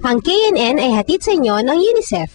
Ang KNN ay hatid sa inyo ng UNICEF.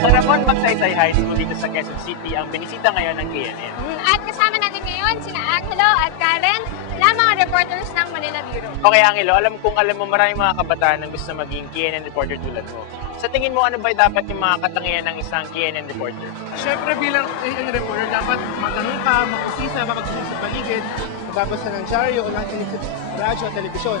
Sa Ramon Magsaysay High School dito sa Quezon City ang binisita ngayon ng KNN. At kasama natin ngayon sina Angelo at Karen na mga reporters ng Manila Bureau. Okay, Angelo, alam mo maraming mga kabataan ang gusto maging KNN reporter tulad mo. Sa tingin mo, ano ba dapat yung mga katangian ng isang KNN reporter? Siyempre bilang KNN reporter, dapat matanong ka, makusisa, mapagsusisa sa paligid, magbabasa ng dyaryo o nakikinig sa radyo at telebisyon.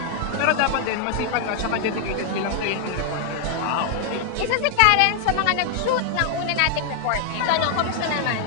Pero dapat din masipag na at dedicated bilang KNN reporter. Wow! Isa si Karen sa mga nag-shoot ng una nating report. So, kamusta naman?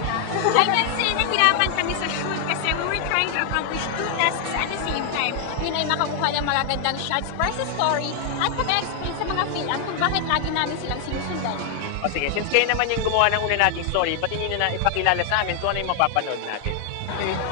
I can say na hirapan kami sa shoot kasi we were trying to accomplish two tasks at the same time. Yun ay makakuha ng magagandang shots para sa story at pag-explain sa mga fan kung bakit lagi namin silang sinusundan. O sige, since kayo naman yung gumawa ng una nating story, pati nyo na ipakilala sa amin kung ano yung mapapanood natin.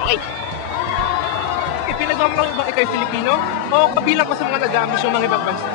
Okay. Pinagawa mo ba ikay Filipino o kabilang ka sa mga nag-aambisyon ng ibang bansa?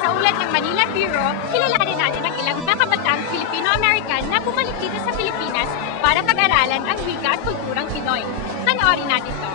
Sa ulat ng Manila Bureau, kilalanin natin ang ilang nakabataang Filipino-American na bumalik dito sa Pilipinas para pag-aralan ang wika at kulturang Pinoy. Panoorin natin to.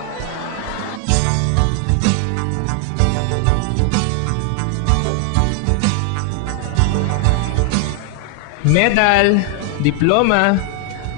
Medal, diploma,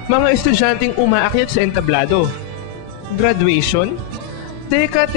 mga estudyanteng umaakyat sa entablado. Graduation? Teka.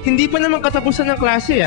Hindi pa naman katapusan ng klase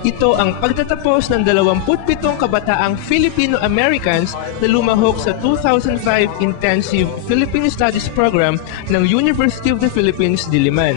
Ito ang pagtatapos ng 27 kabataang Filipino-Americans na lumahok sa 2005 Intensive Philippine Studies Program ng University of the Philippines, Diliman.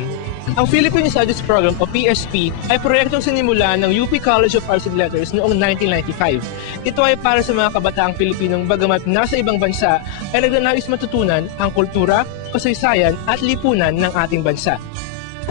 Ang Philippine Studies Program o PSP ay proyektong sinimula ng UP College of Arts and Letters noong 1995. Ito ay para sa mga kabataang Pilipinong bagamat nasa ibang bansa ay nagnanais matutunan ang kultura, kasaysayan at lipunan ng ating bansa.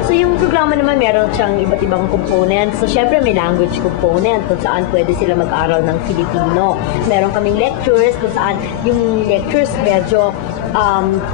So yung programa naman meron siyang iba't ibang components. So syempre may language component kung saan pwede sila mag-aral ng Filipino. Meron kaming lectures kung saan yung lectures medyo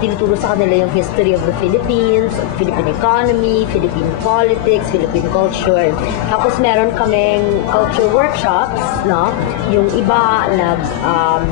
tinuturo sa kanila yung history of the Philippines, Philippine economy, Philippine politics, Philippine culture. Tapos meron kaming culture workshops, no? Yung iba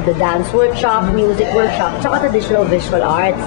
the dance workshop, music workshop, tsaka traditional visual arts.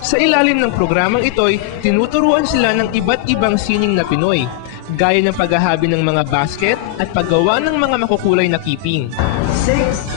Sa ilalim ng programang ito'y tinuturuan sila ng iba't ibang sining na Pinoy, gaya ng paghahabi ng mga basket at paggawa ng mga makukulay na keeping,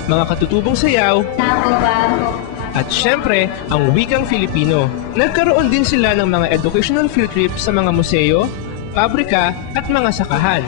mga katutubong sayaw, at syempre, ang wikang Filipino. Nagkaroon din sila ng mga educational field trips sa mga museo, pabrika at mga sakahan.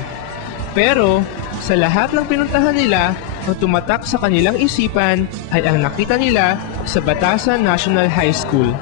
Pero, sa lahat ng pinuntahan nila, ang tumatak sa kanilang isipan ay ang nakita nila sa Batasan National High School.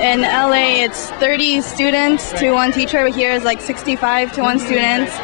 In LA, it's 30 students to one teacher. Here is like 65 to one students.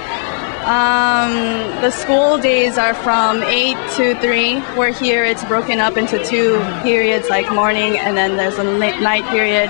The school days are from 8 to 3, where here it's broken up into two periods, like morning and then there's a night period.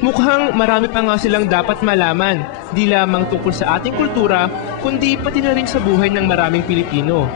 Mukhang marami pa nga silang dapat malaman, di lamang tungkol sa ating kultura, kundi pati na rin sa buhay ng maraming Pilipino.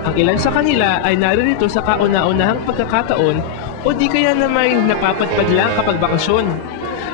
Ang ilan sa kanila ay naririto sa kauna-unahang pagkakataon o di kaya na may napapadpad lang kapag bakasyon.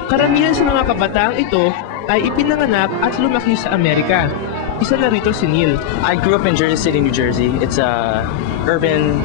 Karamihan sa mga kabataang ito ay ipinanganak at lumaki sa Amerika. Isa na rito si Neil. I grew up in Jersey City, New Jersey. It's a urban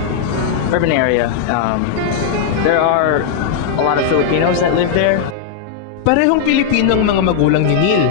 area. There are a lot of Filipinos that live there. Parehong Pilipino ang mga magulang ni Neil.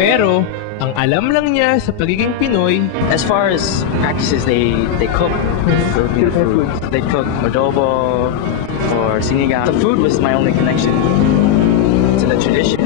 Pero ang alam lang niya sa pagiging Pinoy, as far as practices, they cook Filipino food. They cook adobo or sinigang. The food was my only connection to the tradition.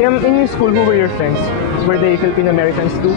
In your school, who were your friends? Were they Filipino Americans too?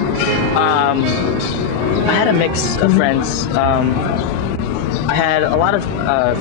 I had a mix of friends. I had a lot of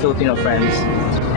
Filipino friends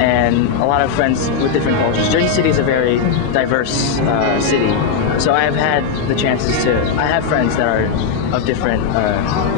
and a lot of friends with different cultures. Jersey City is a very diverse city, so I have had the chances to. I have friends that are of different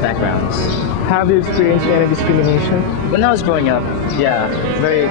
backgrounds. Have you experienced any discrimination? When I was growing up, yeah, very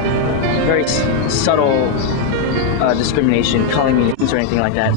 subtle discrimination, calling me names or anything like that.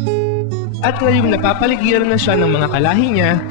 At ngayong napapaligiran na siya ng mga kalahi niya,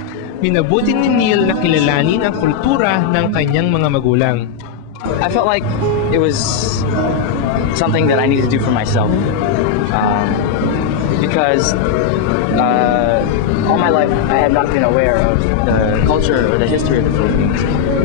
minabuti ni Neil na kilalanin ang kultura ng kanyang mga magulang. I felt like it was something that I needed to do for myself, because all my life I had not been aware of the culture or the history of the Philippines.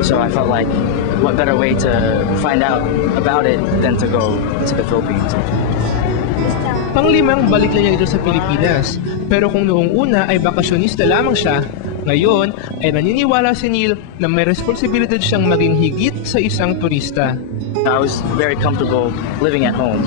So I felt like, what better way to find out about it than to go to the Philippines. Panglimang balik na niya ito sa Pilipinas. Pero kung noong una ay bakasyonista lamang siya, ngayon ay naniniwala si Neil na may responsibilidad siyang maging higit sa isang turista. I was very comfortable living at home,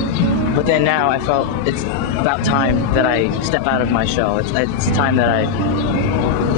but then now I felt it's about time that I step out of my shell. It's time that I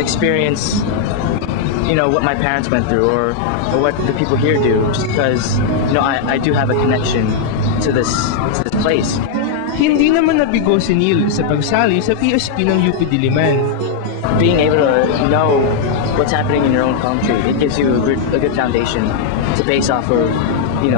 experience, what my parents went through or what the people here do, just because, I do have a connection to this place. Hindi naman nabigo si Neil sa pagsali sa PSP ng UP Diliman. Being able to know what's happening in your own country, it gives you a good foundation to base off of,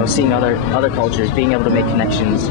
seeing other cultures, being able to make connections.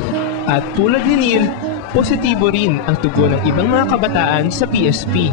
At tulad ni Neil, positibo rin ang tugon ng ibang mga kabataan sa PSP.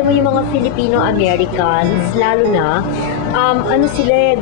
Yung mga Filipino-Americans, lalo na,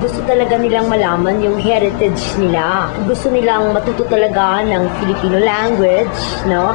gusto talaga nilang malaman yung heritage nila. Gusto nilang matuto talaga ng Filipino language, no?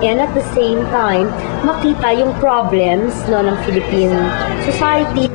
And at the same time, makita yung problems, ng Philippine society.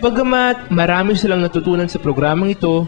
Bagamat marami silang natutunan sa programang ito,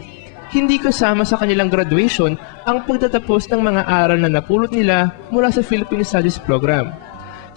hindi kasama sa kanilang graduation ang pagtatapos ng mga aral na napulot nila mula sa Philippine Studies Program.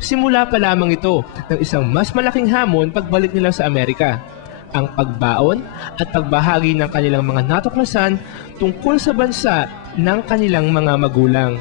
Simula pa lamang ito ng isang mas malaking hamon pagbalik nila sa Amerika, ang pagbaon at pagbahagi ng kanilang mga natuklasan tungkol sa bansa ng kanilang mga magulang.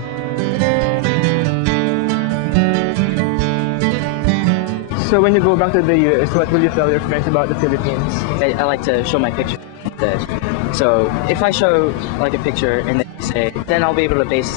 So when you go back to the US, what will you tell your friends about the Philippines? I like to show my picture. So if I show like a picture and they say, then I'll be able to base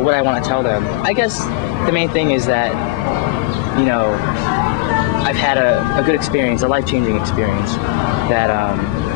what I want to tell them. I guess the main thing is that, I've had a good experience, a life-changing experience, that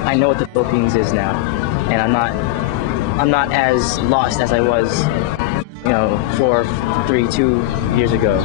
I know what the Philippines is now, and I'm not as lost as I was, 2 years ago.